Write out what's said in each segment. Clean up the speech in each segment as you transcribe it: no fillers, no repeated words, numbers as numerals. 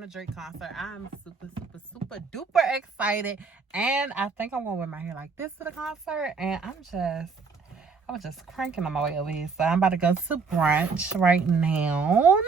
going to Drake concert. I'm super duper excited. And I think I'm going to wear my hair like this to the concert. And I was just cranking on my way over here. So I'm about to go to brunch right now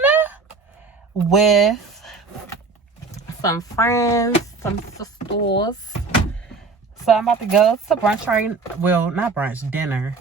with some friends, some sisters. So I'm about to go to brunch not brunch, dinner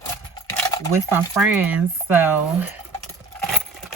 with some friends. So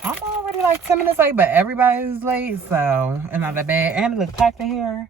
I'm already like 10 minutes late, but everybody's late, so it's not that bad. And it looks packed in here.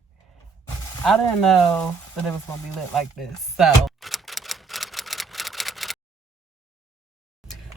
I didn't know that it was gonna be lit like this. So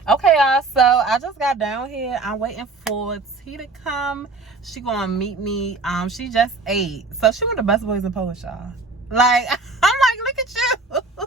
okay, y'all, so I just got down here. I'm waiting for T to come. She gonna meet me. She just ate, so she went to Busboys and Polish, y'all. Like, I'm like, look at you.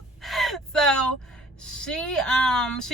So she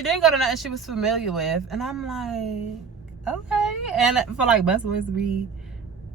didn't go to nothing she was familiar with, and I'm like, okay. And for like Busboys to be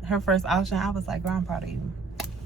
her first option, I was like, girl, I'm proud of you.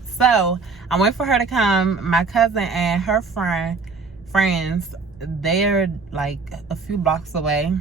So I'm waiting for her to come. My cousin and her friends, they're like a few blocks away.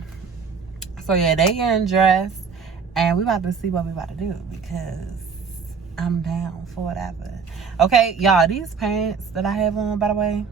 So yeah, they getting dressed, and we about to see what we about to do because I'm down for whatever. Okay, y'all, these pants that I have on, by the way,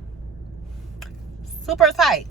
super tight.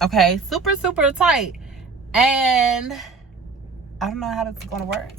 Okay, super tight. And I don't know how this is gonna work.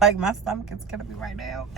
Like, my stomach is killing me right now,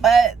but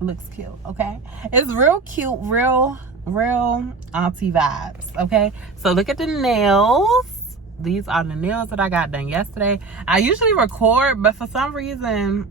looks cute. Okay, it's real cute, real auntie vibes. Okay, so look at the nails. These are the nails that I got done yesterday. I usually record, but for some reason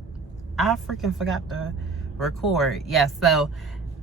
I freaking forgot to record. Yes, so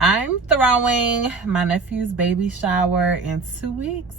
I'm throwing my nephew's baby shower in 2 weeks.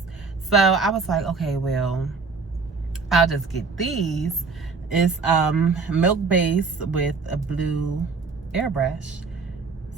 So I was like, okay, well, I'll just get these. It's milk base with a blue airbrush.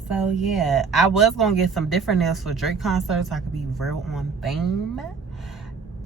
So yeah, I was gonna get some different nails for Drake concerts so I could be real on theme.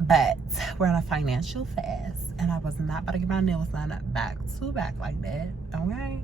But we're on a financial fast, and I was not about to get my nails done back to back like that. Okay.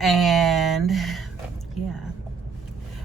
And yeah,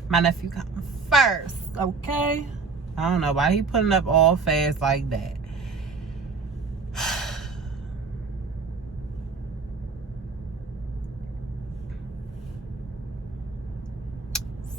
my nephew come first. Okay. I don't know why he putting up all fast like that.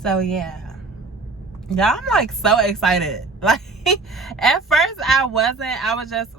So yeah, I'm like so excited. Like, at first I wasn't. I was, I'm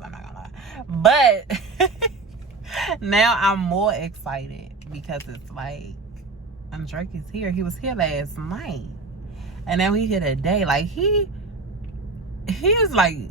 not gonna lie. But now I'm more excited because it's like, Drake is here. He was here last night, and now he here today. Like, he is like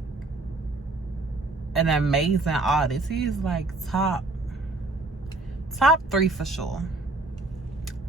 an amazing artist. He's like top 3 for sure.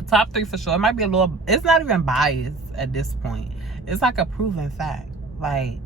Top 3 for sure. It might be a little, it's not even biased at this point. It's like a proven fact. Like,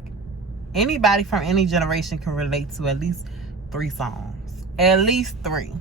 anybody from any generation can relate to at least 3 songs. At least 3.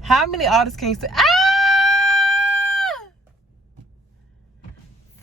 How many artists can you say? Ah!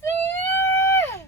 Yeah!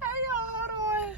Hey, y'all, hold on.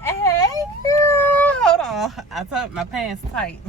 Hey, girl. Hold on. I tucked my pants tight.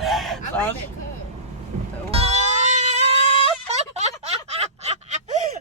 I like that cut.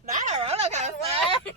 Not a roller coaster.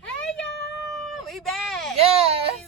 Hey y'all, we back. Yes. We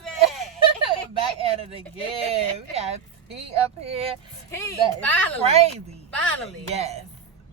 back. Back at it again. We got tea up here. Tea, That is finally. crazy. Finally. Yes.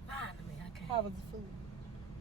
Finally, okay. How was the food?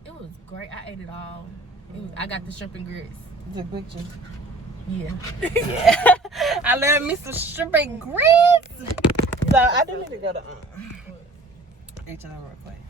It was great. I ate it all. I got the shrimp and grits. Took pictures. Yeah. Yeah. I love me some shrimp and grits. So I do need to go to H&M real quick.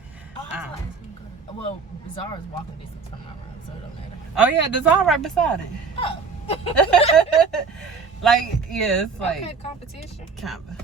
Well, Zara's walking distance from my room, so it don't matter. Oh yeah, the Zara right beside it. Oh. Like, yeah, it's like Okay, competition. kinda.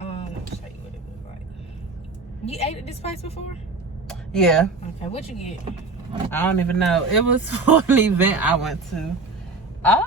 Let me show you what it looks like. You ate at this place before? Yeah. Okay, what you get? I don't even know. It was for an event I went to. Oh,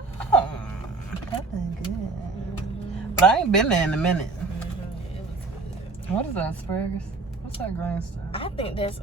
that been good. But I ain't been there in a minute. It looks good. What is that, asparagus? What's that green stuff? I think that's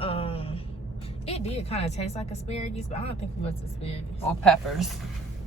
it did kind of taste like asparagus, but I don't think it was asparagus. Or peppers.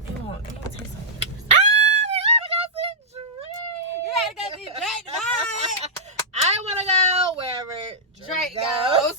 It don't taste like asparagus. You gotta go see Drake tonight. I wanna go wherever Drake goes.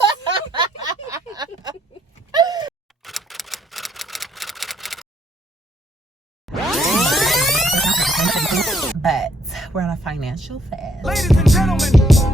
financial fast. Ladies and gentlemen,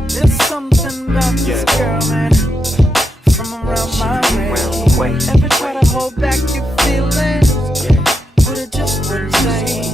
there's something about this girl, man. From around my way. Ever try to hold back your feelings? But it just wouldn't say.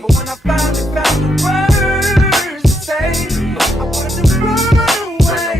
But when I finally found the words to say, I wanted to run away.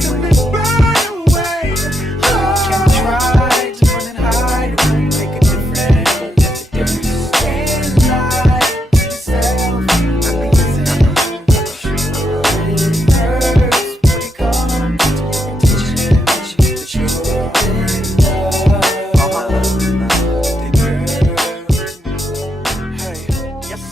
Simply run away. Can try to run and hide, make a difference. Can't lie to yourself.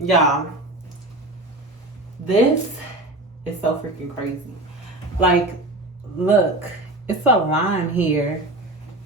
Y'all, this is so freaking crazy. Like, look, it's a line here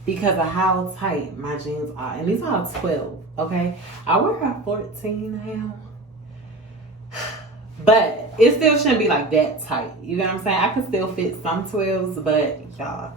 because of how tight my jeans are. And these are 12, okay? I wear a 14 now. But it still shouldn't be like that tight. You know what I'm saying? I can still fit some 12s, but y'all,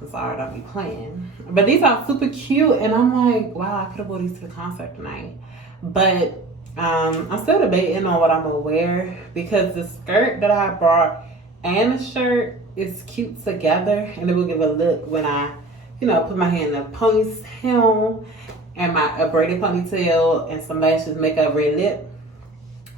I'm sorry, don't be playing. But these are super cute, and I'm like, wow, I could have wore these to the concert tonight. But I'm still debating on what I'm gonna wear because the skirt that I brought and the shirt is cute together, and it will give a look when I, put my hair in a ponytail and a braided ponytail and some lashes, makeup, red lip.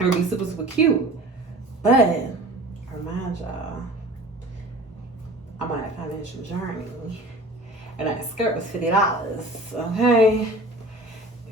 It would be super, super cute. But I remind y'all, I'm on a financial journey, and that skirt was $50. Okay,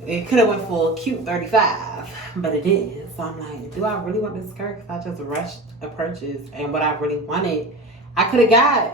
it could have went for a cute $35, but it is. So I'm like, do I really want this skirt? Because I just rushed a purchase, and what I really wanted, I could have got,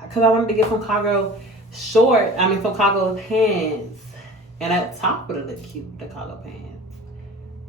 because I wanted to get some cargo pants, and that top would have looked cute, the cargo pants.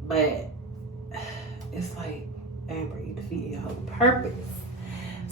But it's like, Amber, you defeated your whole purpose.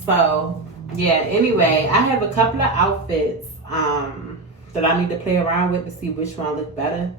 So yeah, anyway, I have a couple of outfits that I need to play around with to see which one look better.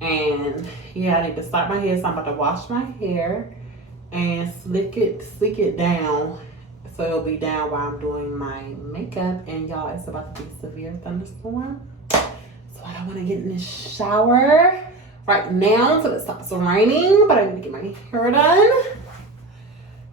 And yeah, I need to start my hair, so I'm about to wash my hair and slick it down so it'll be down while I'm doing my makeup. And y'all, it's about to be a severe thunderstorm, so I don't want to get in the shower right now until it stops raining, but I need to get my hair done.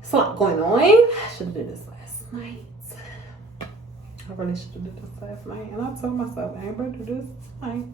It's a lot going on. I should have did this last night. I really should have did this last night. And I told myself, I ain't ready to do this tonight.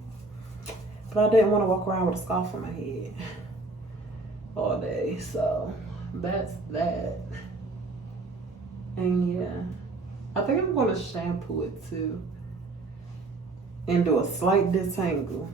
But I didn't want to walk around with a scarf on my head all day. So that's that. And yeah, I think I'm going to shampoo it too. And do a slight detangle.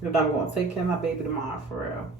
But I'm going to take care of my baby tomorrow for real.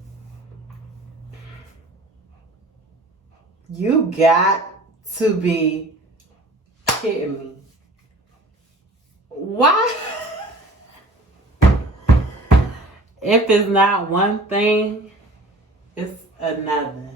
You got to be kidding me. Why? If it's not one thing, it's another.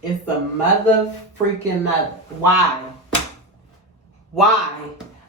It's a mother freaking mother. Why?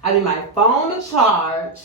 I need my phone to charge.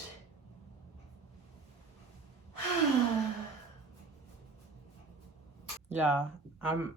Y'all, I'm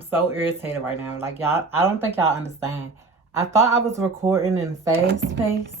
so irritated right now. Like, y'all, I don't think y'all understand. I thought I was recording in fast pace,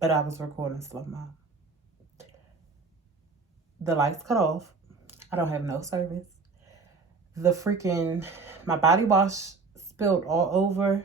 but I was recording slow-mo. The lights cut off. I don't have no service. My body wash spilled all over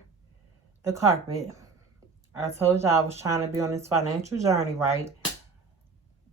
the carpet. I told y'all I was trying to be on this financial journey, right?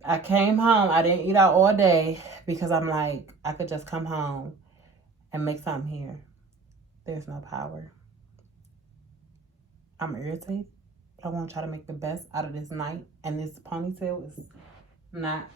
I came home. I didn't eat out all day because I'm like, I could just come home and make something here. There's no power. I'm irritated. I want to try to make the best out of this night, and this ponytail is not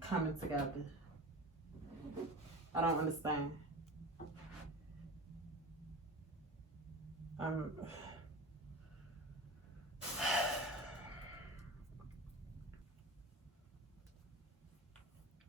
coming together. I don't understand.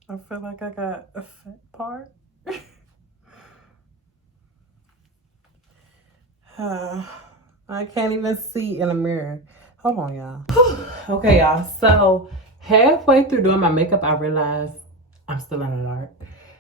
I feel like I got a fat part. I can't even see in a mirror. Hold on, y'all. Okay, y'all. So halfway through doing my makeup, I realized I'm still in the dark.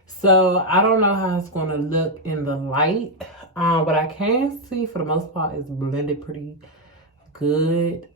So I don't know how it's going to look in the light. But I can see for the most part it's blended pretty good.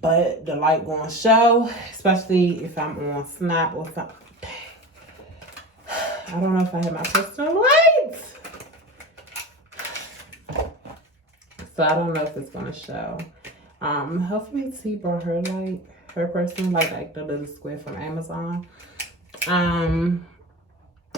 But the light gonna show, especially if I'm on Snap or something. I don't know if I have my personal lights. So I don't know if it's gonna show. Hopefully T brought her light, her personal light, like the little square from Amazon.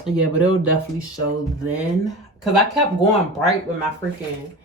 Yeah, but it'll definitely show then. Cause I kept going bright with my freaking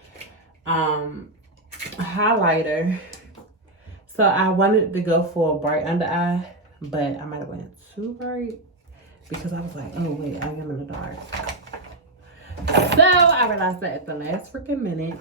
highlighter. So I wanted to go for a bright under eye, but I might have went too bright because I was like, oh wait, I am in the dark. So I realized that at the last freaking minute.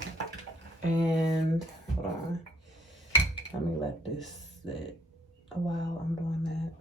And hold on, let me let this sit a while I'm doing that.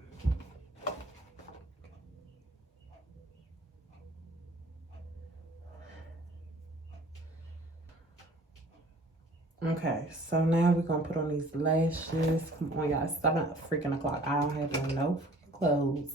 Okay, so now we're gonna put on these lashes. Come on, y'all, it's 7 freaking o'clock. I don't have no clothes.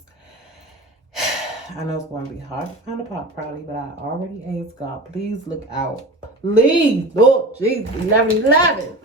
I know it's gonna be hard to find a pot probably, but I already asked God, please look out. Please, oh jeez, 11:11.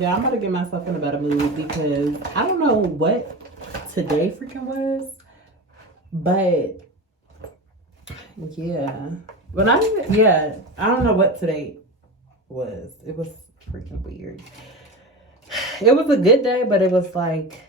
Yeah, I'm gonna get myself in a better mood because I don't know what today freaking was, but yeah. But I don't know what today was. It was freaking weird. It was a good day, but it was like,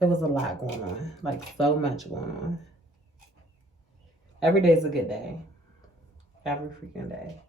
it was a lot going on. Like, so much going on. Every day is a good day. Every freaking day.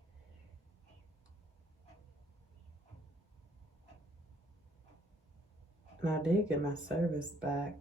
And I did get my service back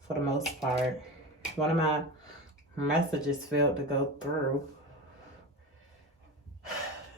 for the most part. One of my messages failed to go through.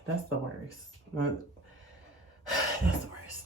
That's the worst. That's the worst.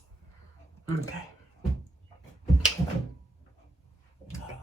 Okay. Hold on.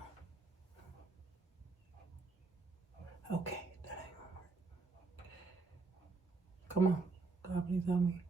Okay, that ain't gonna work. Come on. God, please help me.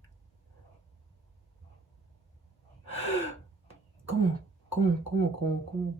Come on.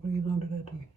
Please don't do that to me.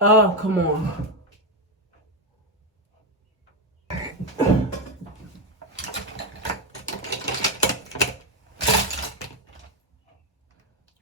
Oh, come on.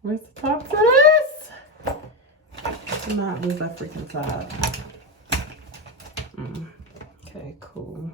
Where's the top to this? Do not lose that freaking top. Okay, cool.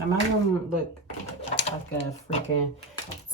Now my room look like a freaking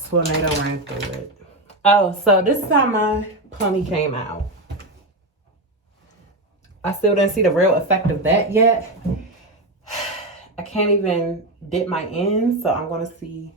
tornado ran through it. Oh, so this is how my pony came out. I still didn't see the real effect of that yet. I can't even dip my ends, so I'm gonna see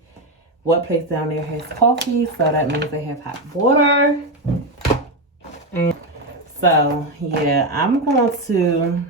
what place down there has coffee. So that means they have hot water. And so yeah, I'm going to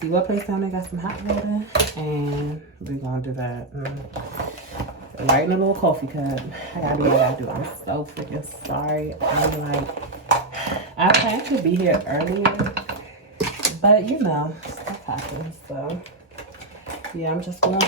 see what place down there got some hot water, and we're gonna do that. Right in a little coffee cup. I gotta do what I gotta do. I'm so freaking sorry. I'm like, I planned to be here earlier, but you know, stuff happens. So yeah, I'm just gonna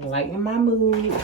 lighten my mood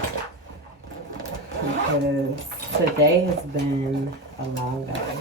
because today has been a long day.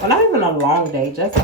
Well, not even a long day, just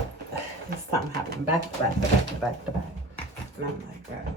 something happened back to back. And I'm like, girl.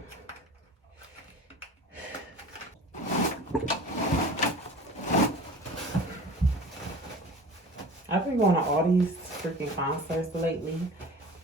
I've been going to all these freaking concerts lately,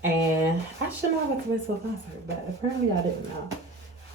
and I should know I went to a concert, but apparently I didn't know,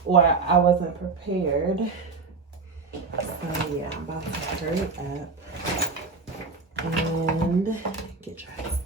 or I wasn't prepared. So yeah, I'm about to hurry up and get dressed.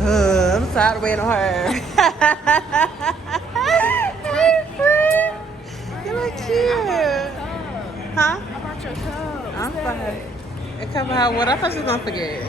I'm tired of waiting on her. Hey, friend. You look cute. Huh? I brought your cup. I'm fine. It come out what I thought she was gonna forget.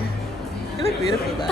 You look beautiful though.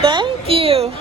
Thank you.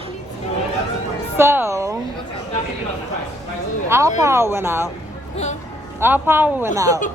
So our power went out. Our power went out. It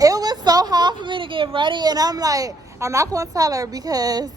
was so hard for me to get ready, and I'm like, I'm not gonna tell her because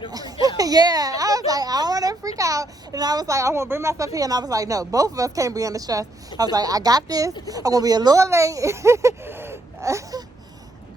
me to freak out. Yeah, I was like, I don't want to freak out. And I was like, I want to bring myself here. And I was like, no, both of us can't be under stress. I was like, I got this. I'm going to be a little late.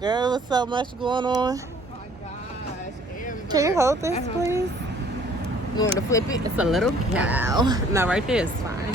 Girl, there was so much going on. Oh my gosh. Everybody. Can you hold this, please? You want to flip it? It's a little cow. No, right there is fine.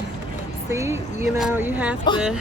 See, you know, you have to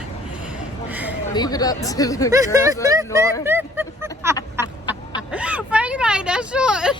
Leave it up to the girls up north. Frank like that short.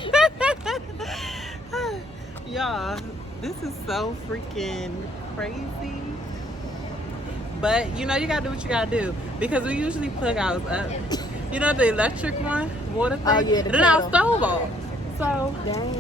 Y'all, this is so freaking crazy. But you know, you gotta do what you gotta do because we usually plug ours up. You know the electric one, water thing. Oh, yeah, the then our kettle. stove off. So Dang.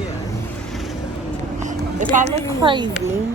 yeah. If I look crazy,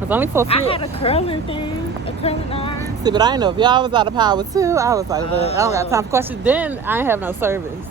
it's only for a few. I had a curler thing, a curling iron. See, but I didn't know if y'all was out of power too. I was like, look, I don't got time for questions. Then I ain't have no service.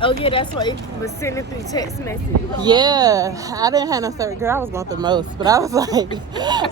Oh yeah, that's why it was sending through text messages. Yeah, I didn't have no service. Girl, I was going through most, but I was like,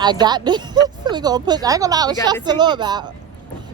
I got this. We gonna push. I ain't gonna lie, I was You got stressed the a little about.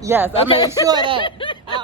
Yes, I Okay. made sure that. I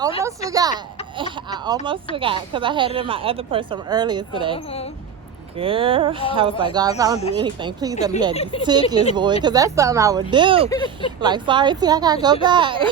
almost forgot because I had it in my other purse from earlier today. Girl, I was like, God, if I don't do anything, please let me have these tickets, boy, because that's something I would do. Like, sorry, T, I gotta go back.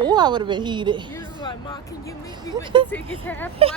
Ooh, I would have been heated. You was like, Mom, can you meet me with the tickets halfway?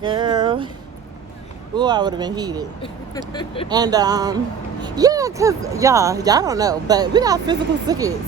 Girl, ooh, I would have been heated. And yeah, cause y'all don't know, but we got physical tickets,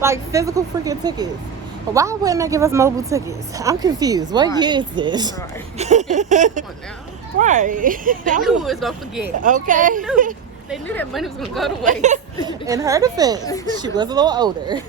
like physical freaking tickets. Why wouldn't they give us mobile tickets? I'm confused. What Right. year is this? Right. Come on now. Right. They knew we was gonna forget. Okay. They knew that money was gonna go to waste. In her defense, she was a little older,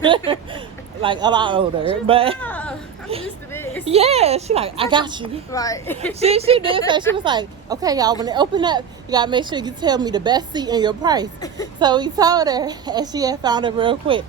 like a lot older, but Oh, I'm used to this. yeah, she like, I got you. Right. She did say, she was like, okay, y'all, when they open up, you gotta make sure you tell me the best seat and your price. So we told her, and she had found it real quick,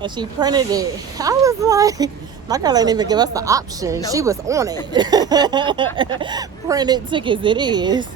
and she printed it. I was like, my girl ain't even give us the option. She was on it. Printed tickets it is.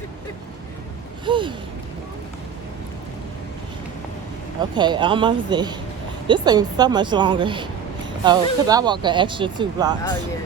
Okay, almost there. This thing's so much longer. Oh, because I walked an extra 2 blocks. Oh yeah.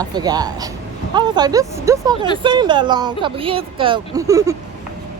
I forgot. I was like, this walk didn't seem that long a couple years ago.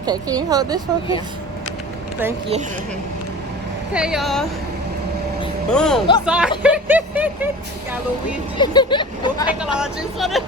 Okay, can you hold this real quick? Thank you. Okay, y'all. Boom. Oh. Sorry. Got a little weed juice. Little Cankalon juice on the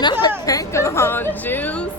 Not top. Cankalon juice.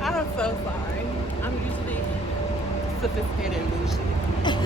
I'm so sorry. I'm usually sophisticated and bougie.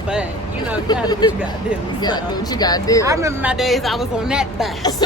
But, you know, you gotta do what you gotta do. You gotta do what you gotta do. I remember my days I was on that bus.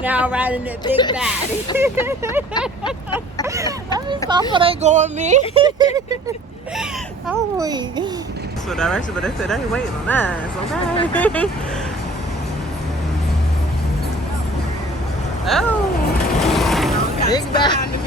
Now I'm riding that big body. Let me stop where they going me. Oh, wait. So direction, but they said they ain't waiting on us, okay? Oh. Big body.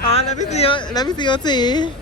Oh, let me see your teeth.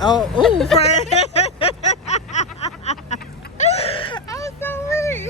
Oh, ooh, friend. I'm so weak.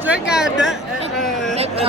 Drake got a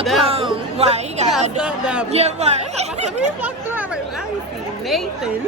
double. Right, he got a double. Yeah, right. He's walking around right now. I see Nathan.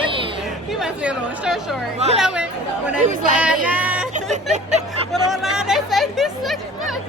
man. He must be a little short. Right. You know when they He was was like lying. But online they say this 6 months.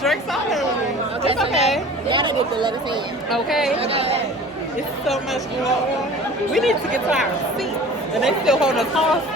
Drake's on there. It's okay. Now they need to let us in. Okay. It's so much going on. We need to get to our seats. And they still holding us hostage.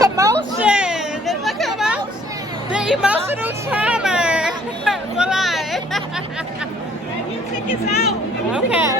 Commotion. It's a commotion. The emotional charmer. For life. Have your tickets out. Okay.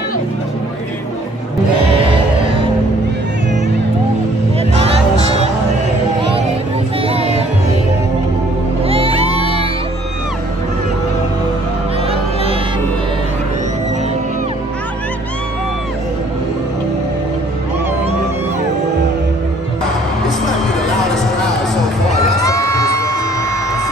This might be the loudest crowd so far.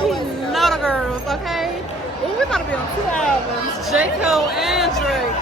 He know the girls, okay? Ooh, we about to be on 2 albums. J. Cole and Drake.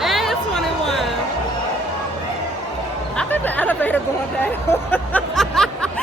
And 21. I think the elevator going down.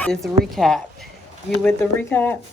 It's a recap. You with the recap?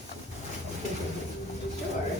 Sure.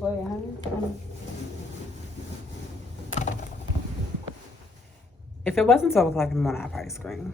Wait, honey. If it wasn't 12 o'clock in the morning, I'd probably scream.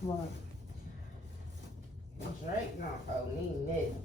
What? Drake not owe me nothing.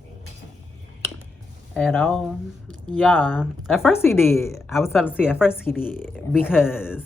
At all. Yeah. At first he did. I was telling you, at first he did. Because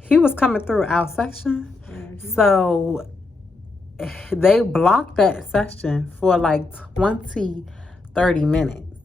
he was coming through our section. Mm-hmm. So they blocked that section for like 20, 30 minutes.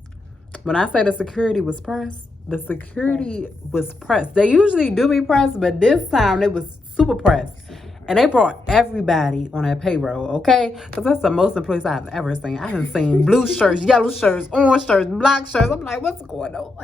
When I say the security was pressed, the security was pressed. They usually do be pressed, but this time it was super pressed. And they brought everybody on that payroll, okay? Because that's the most employees I've ever seen. I haven't seen blue shirts, yellow shirts, orange shirts, black shirts. I'm like, what's going on?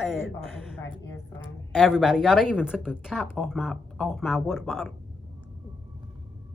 Everybody. Y'all, they even took the cap off my water bottle.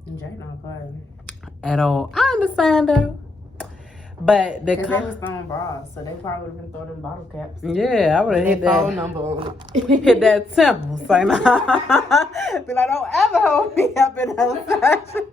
And Jay not playing. At all. I understand, though. But the they was throwing bras, so they probably would have been throwing them bottle caps. Yeah, I would have hit that phone number on hit that temple. Say, nah. Be like, don't ever hold me up in those sections.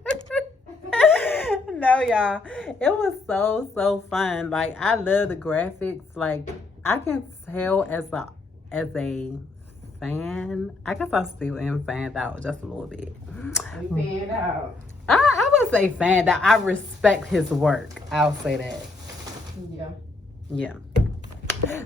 No, y'all. It was so fun. Like, I love the graphics. Like, I can tell as a fan. I guess I still am fanned out just a little bit. We fanned out. I would say fan that I respect his work. I'll say that. Yeah.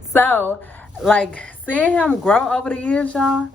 So, like, seeing him grow over the years, y'all,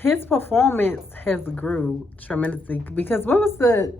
his performance has grew tremendously. Because what was the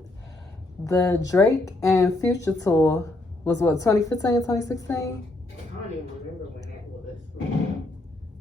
Drake and Future tour? Was what, 2015, 2016? I don't even remember when that was.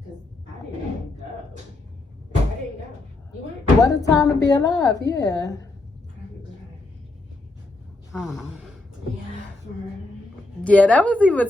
Because I didn't even go. I didn't go. You went? What a time to be alive, yeah. Yeah, that was even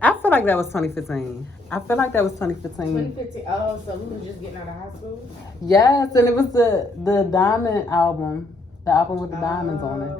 I feel like that was 2015. I feel like that was 2015. 2015. Oh, so we was just getting out of high school? Yes, and it was the Diamond album. The album with the diamonds on it.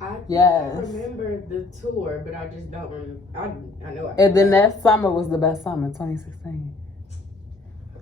I yes. remember the tour, but I just don't remember. I know. And then that summer was the best summer, 2016.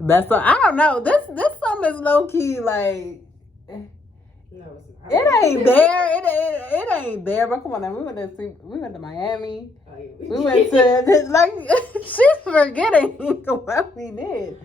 Best summer. I don't know. This summer is low key like. No, it's not. It ain't there. It ain't there. But come on now, we went to Miami. Oh, yeah. We went to like she's forgetting what we did.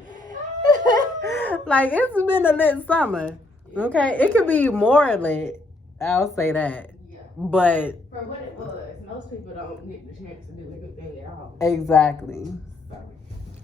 Like, it's been a lit summer. Okay, it could be more lit. I'll say that. Yeah. But for what it was, most people don't get the chance to do anything at all. Exactly.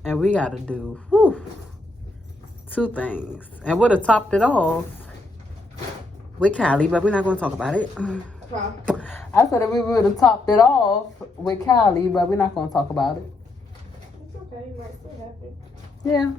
And we got to do 2 things, and would have topped it off with Kylie, but we're not going to talk about it. Huh? I said that we would have topped it off with Kylie, but we're not going to talk about it. It's okay. It might still happen. Yeah.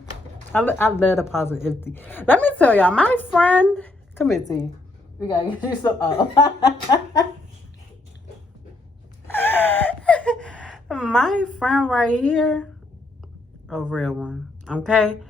I love the positivity. Let me tell y'all, my friend, come here, T. We got to get you some. My friend right here, a real one, okay?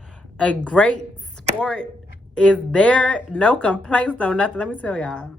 A great sport is there. No complaints, no nothing. Let me tell y'all.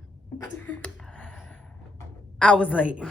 I was late.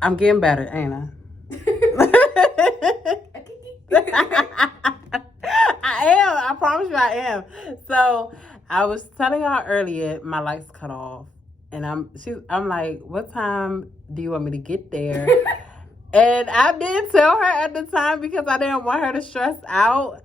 I'm getting better, ain't I? I am. I promise you I am. So I was telling y'all earlier, my lights cut off. And I'm like, what time do you want me to get there? And I didn't tell her at the time because I didn't want her to stress out.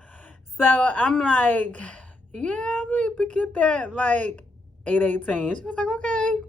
So I'm like, yeah, we get there at like 8:18. She was like, okay.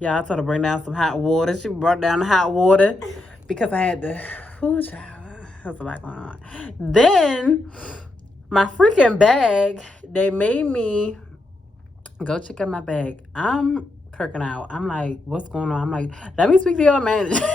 Yeah, I told her to bring down some hot water. She brought down the hot water because I had to, that's a lot going on. Then my freaking bag, they made me go check out my bag. I'm kirking out. I'm like, what's going on? I'm like, let me speak to your manager.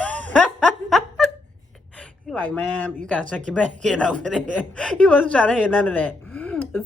He like, ma'am, you gotta check your bag in over there. He wasn't trying to hear none of that.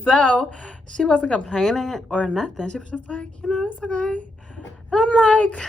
So she wasn't complaining or nothing. She was just like, it's okay. And I'm like,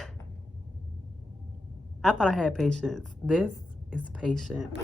I thought I had patience. This is patience.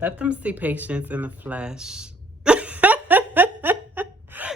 Let them see patience in the flesh.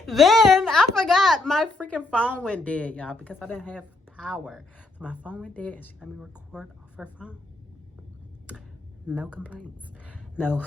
Then I forgot my freaking phone went dead, y'all, because I didn't have power. So my phone went dead and she let me record off her phone. No complaints. No,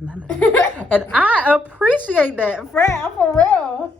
none of that. And I appreciate that, Fred. I'm for real.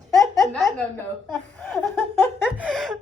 No.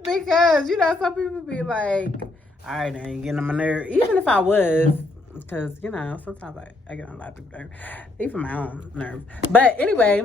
Because, you know, some people be like, all right, then you getting on my nerve. Even if I was, because, you know, sometimes I get on a lot of people's nerves, even my own nerves. But anyway,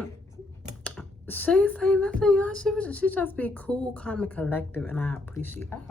she ain't saying nothing, y'all. She just be cool, calm, and collective, and I appreciate that.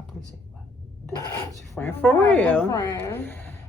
She friend for real.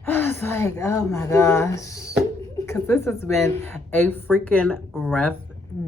I was like, oh my gosh, because this has been a freaking rough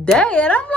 day, and I'm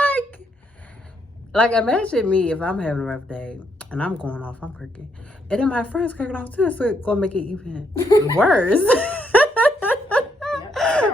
like, imagine me if I'm having a rough day and I'm going off, I'm cracking, and then my friends cracking off too, so it's gonna make it even worse.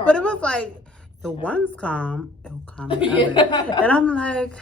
But it was like, the one's calm, it'll calm the other. And I'm like,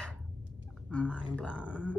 mind blown.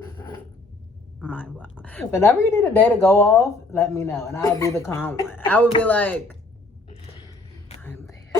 Whenever you need a day to go off, let me know, and I'll be the calm one. I would be like, I'm there.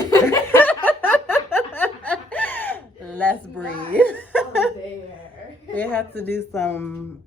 Let's breathe. I'm there. We have to do some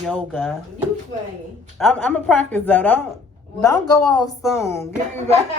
yoga. You funny. I'm gonna practice though. Don't go off soon. Give me back.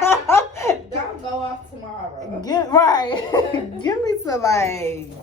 Don't go off tomorrow. Give me to like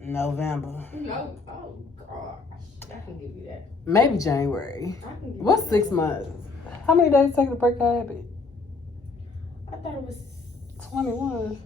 November. No. Oh gosh, I can give you that. Maybe January. I can give What's you 6 months? How many days take to break a habit? I thought it was 21.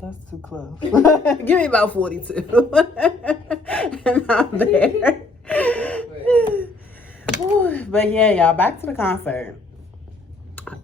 That's too close. Give me about 42. And I'm there. Ooh, but yeah, y'all, back to the concert.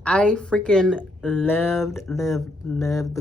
I freaking loved the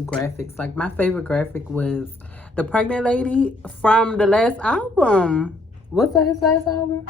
graphics. Like, my favorite graphic was the pregnant lady from the last album. What's that, his last album?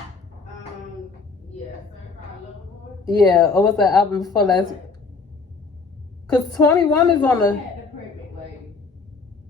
Yeah, Certified Lover Boy. Yeah, or what's that album before last? Because 21 is on the... Had the pregnant lady.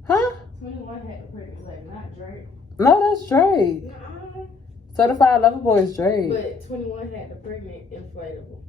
Huh? 21 had the pregnant lady, not Drake. No, that's Drake. Nuh-uh. Certified Lover Boy is Drake. But 21 had the pregnant inflatable.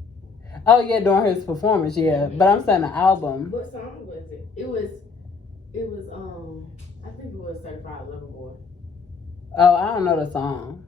Oh, yeah, during his performance, yeah. But I'm saying the album. What song was it? It was, I think it was Certified Lover Boy. Oh, I don't know the song.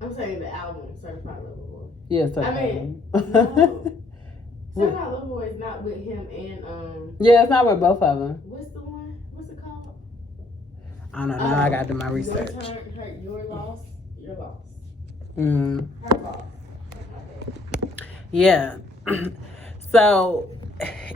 I'm saying the album, Certified Lover Boy. Yeah, I Certified. mean, no. Certified Lover Boy is not with him and, Yeah, it's not with both of them. what's the one? What's it called? I don't know. Now I got to do my research. Your loss. Your loss. Mm. Her loss. Yeah. So,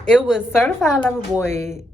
it was Certified Lover Boy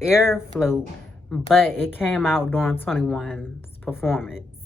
Air Float, but it came out during 21's performance.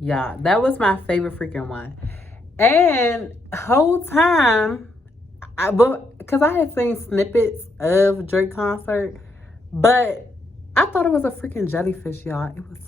Yeah, that was my favorite freaking one. And whole time, because I had seen snippets of Drake concert, but I thought it was a freaking jellyfish, y'all. It was.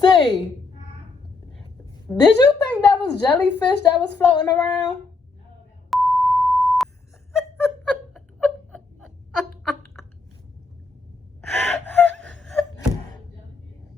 T, did you think that was jellyfish that was floating around?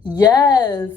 Yes.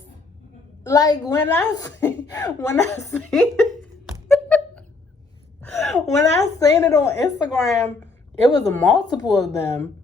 Like, when I seen it on Instagram, it was multiple of them.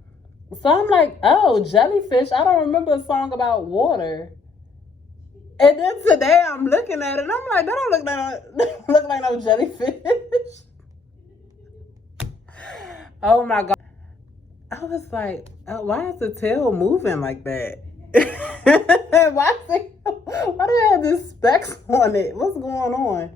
So I'm like, oh, jellyfish. I don't remember a song about water. And then today I'm looking at it and I'm like, that don't look like no jellyfish. Oh my God. I was like, why is the tail moving like that? Why do they have these specks on it? What's going on?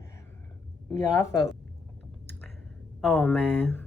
Yeah, I felt. Oh man,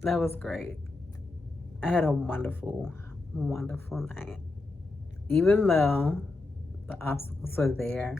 that was great. I had a wonderful, wonderful night. Even though the obstacles are there,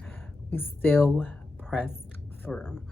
we still pressed through.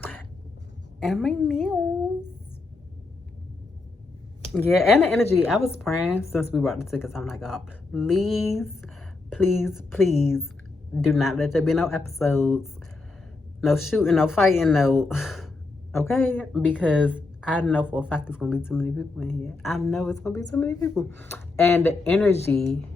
And my nails. Yeah, and the energy. I was praying since we brought the tickets. I'm like, oh, please do not let there be no episodes, no shooting, no fighting, no. Okay? Because I know for a fact it's going to be too many people in here. I know it's going to be too many people. And the energy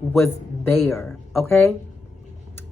was there. Okay?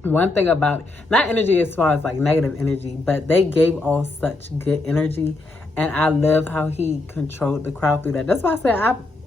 one thing about, not energy as far as like negative energy, but they gave all such good energy. And I love how he controlled the crowd through that. That's why I said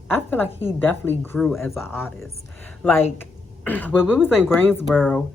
I feel like he definitely grew as an artist. Like when we was in Greensboro,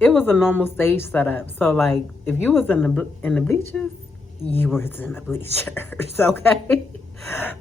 it was a normal stage setup. So like if you was in the bleachers, you was in the bleachers, okay?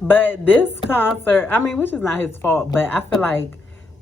But this concert, I mean, which is not his fault, but I feel like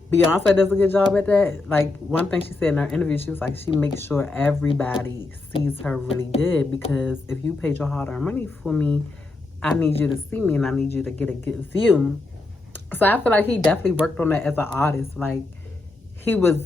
Beyonce does a good job at that. Like one thing she said in her interview, she was like, she makes sure everybody sees her really good, because if you paid your hard-earned money for me, I need you to see me and I need you to get a good view. So I feel like he definitely worked on that as an artist. Like he was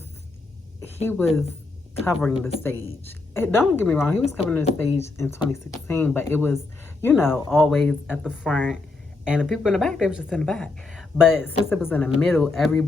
covering the stage. Don't get me wrong, he was covering the stage in 2016, but it was, you know, always at the front, and the people in the back, they were just in the back. But since it was in the middle, I feel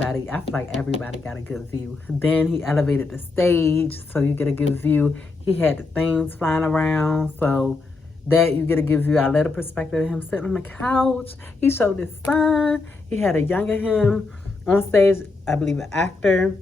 like everybody got a good view. Then he elevated the stage so you get a good view. He had the things flying around so that you get a good view. I let a perspective of him sitting on the couch. He showed his son. He had a younger him on stage, I believe an actor.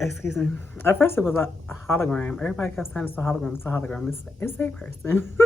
Excuse me. At first it was a hologram. Everybody kept saying it's a hologram. It's a hologram. It's a person.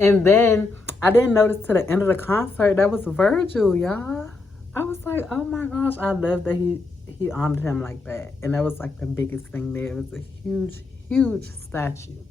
And then I didn't notice to the end of the concert that was Virgil, y'all. I was like, oh my gosh, I love that he honored him like that. And that was like the biggest thing there. It was a huge, huge statue.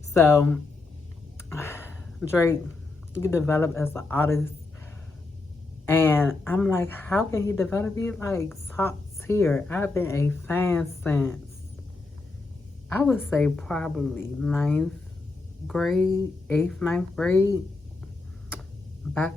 So Drake, he developed as an artist. And I'm like, how can he develop it like top tier? I've been a fan since, I would say probably 9th grade, 8th, 9th grade. Back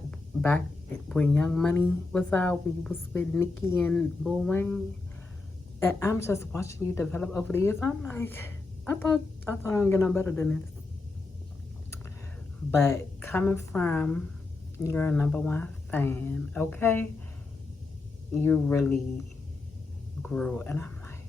when Young Money was out, we was with Nicki and Lil Wayne. And I'm just watching you develop over the years. I'm like, I thought I don't get no better than this. But coming from your #1 fan, okay? You really grew, and I'm like,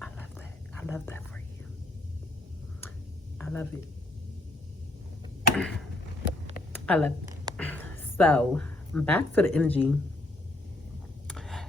I love that. I love that for you. I love it. I love it. So, back to the energy.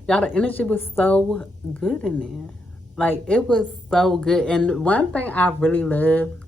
Y'all, the energy was so good in there. Like, it was so good. And one thing I really loved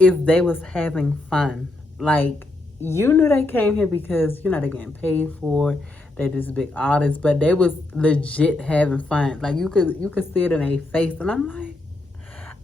is they was having fun. Like, you knew they came here because, you know, they're getting paid for it. They're just big artists, but they was legit having fun. Like, you could see it in their face. And I'm like,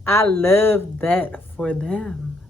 I love that for them.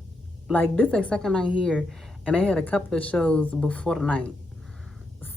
Like, this is their second night here, and they had a couple of shows before the night.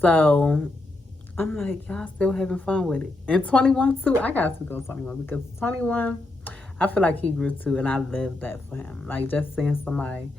So, I'm like, y'all still having fun with it. And 21 too, I got to go 21 because 21, I feel like he grew too, and I love that for him. Like, just seeing somebody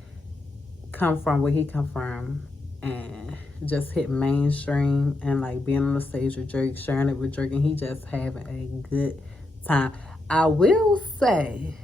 come from where he come from and just hit mainstream, and like being on the stage with Drake, sharing it with Drake, and he just having a good time. I will say,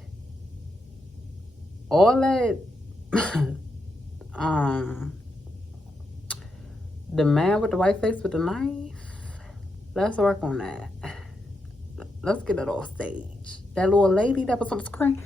all that, the man with the white face with the knife, let's work on that. Let's get it off stage. That little lady that was on the screen,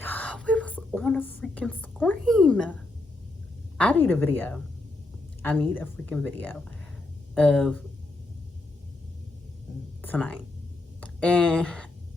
y'all, we was on a freaking screen. I need a video. I need a freaking video of tonight. And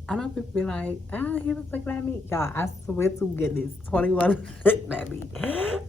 I know people be like, he was looking at me. Y'all, I swear to goodness, 21 looking at me. Y'all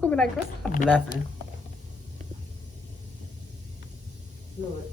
gonna be like, girl, stop bluffing. Lord.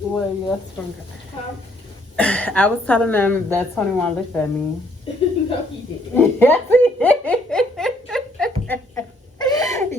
Well, yes, stronger. Huh? I was telling them that 21 looked at me. No, he didn't. Yes, he did.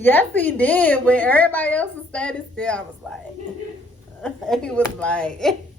Yes, he did. When everybody else was standing still, I was like, he was like,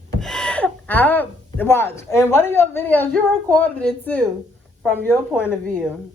I watch. In one of your videos, you recorded it too, from your point of view.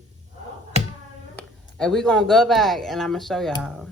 And we're going to go back and I'm going to show y'all.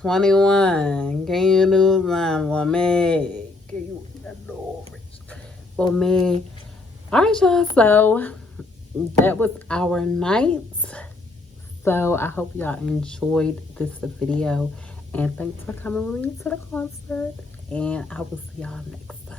21. Can you do something for me? Can you do it for me? All right, y'all. So that was our night. So I hope y'all enjoyed this video. And thanks for coming with me to the concert. And I will see y'all next time.